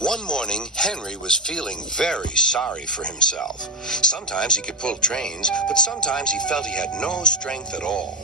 One morning, Henry was feeling very sorry for himself. Sometimes he could pull trains, but sometimes he felt he had no strength at all.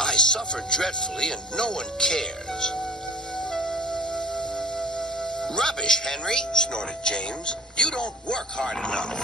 I suffer dreadfully and no one cares. Rubbish, Henry, snorted James. You don't work hard enough.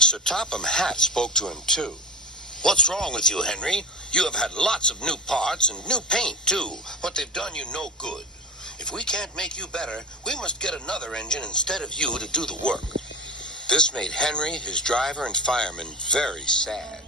Sir Topham Hatt spoke to him, too. What's wrong with you, Henry? You have had lots of new parts and new paint, too, but they've done you no good. If we can't make you better, we must get another engine instead of you to do the work. This made Henry, his driver, and fireman very sad.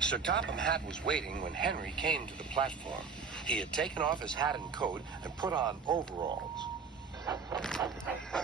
Sir Topham Hatt was waiting when Henry came to the platform. He had taken off his hat and coat and put on overalls.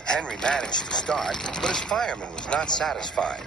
Henry managed to start, but his fireman was not satisfied.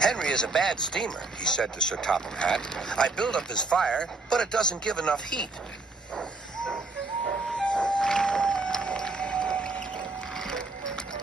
Henry is a bad steamer, he said to Sir Topham Hatt. I build up his fire, but it doesn't give enough heat.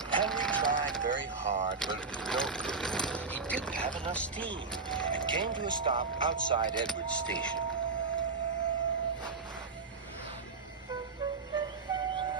Henry tried very hard, but it was no good. He didn't have enough steam and came to a stop outside Edwards Station.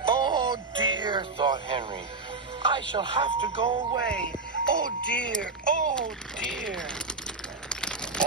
Oh, dear, thought Henry. I shall have to go away. Oh, dear. Oh, dear.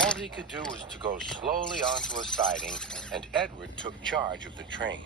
All he could do was to go slowly onto a siding, and Edward took charge of the train.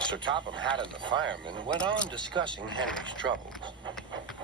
Sir Topham Hatt and the fireman went on discussing Henry's troubles.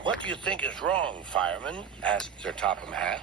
What do you think is wrong, fireman? Asked Sir Topham Hatt.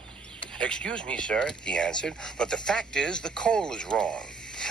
Excuse me, sir, he answered, but the fact is the coal is wrong.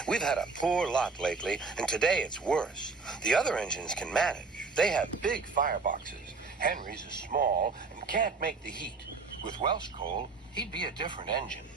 We've had a poor lot lately, and today it's worse. The other engines can manage. They have big fireboxes. Henry's is small and can't make the heat. With Welsh coal, he'd be a different engine.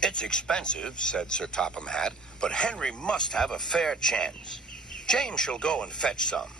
It's expensive, said Sir Topham Hatt, but Henry must have a fair chance. James shall go and fetch some.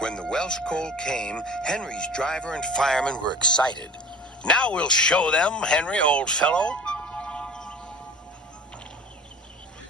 When the Welsh coal came, Henry's driver and fireman were excited. Now we'll show them, Henry, old fellow.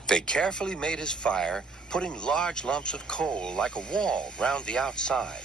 They carefully made his fire, putting large lumps of coal like a wall round the outside.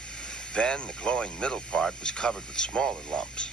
Then the glowing middle part was covered with smaller lumps.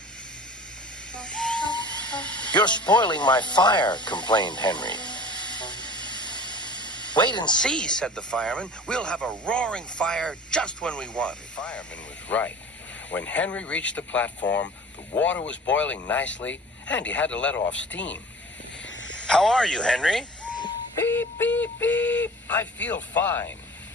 You're spoiling my fire, complained Henry. Wait and see, said the fireman. We'll have a roaring fire just when we want. The fireman was right. When Henry reached the platform, the water was boiling nicely, and he had to let off steam. How are you, Henry? Beep, beep, beep. I feel fine.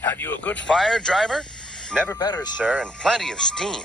Have you a good fire, driver? Never better, sir, and plenty of steam.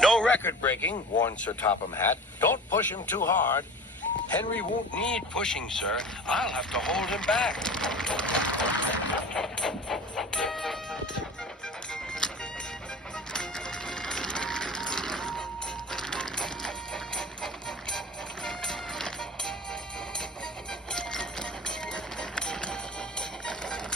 No record breaking, warned Sir Topham Hatt. Don't push him too hard. Henry won't need pushing, sir. I'll have to hold him back.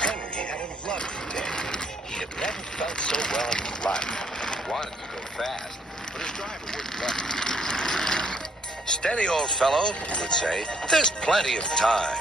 Henry had a lovely day. He had never felt so well in his life. He wanted to go fast, but his driver wouldn't let him. Steady, old fellow, he would say. There's plenty of time.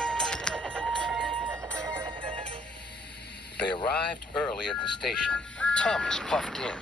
They arrived early at the station. Thomas puffed in.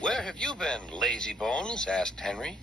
Where have you been, lazy bones? Asked Henry.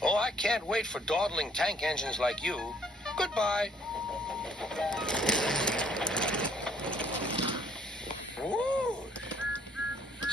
Oh, I can't wait for dawdling tank engines like you. Goodbye. Woo!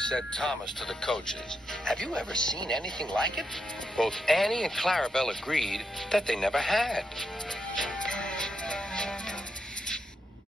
Said Thomas to the coaches. Have you ever seen anything like it? Both Annie and Clarabelle agreed that they never had.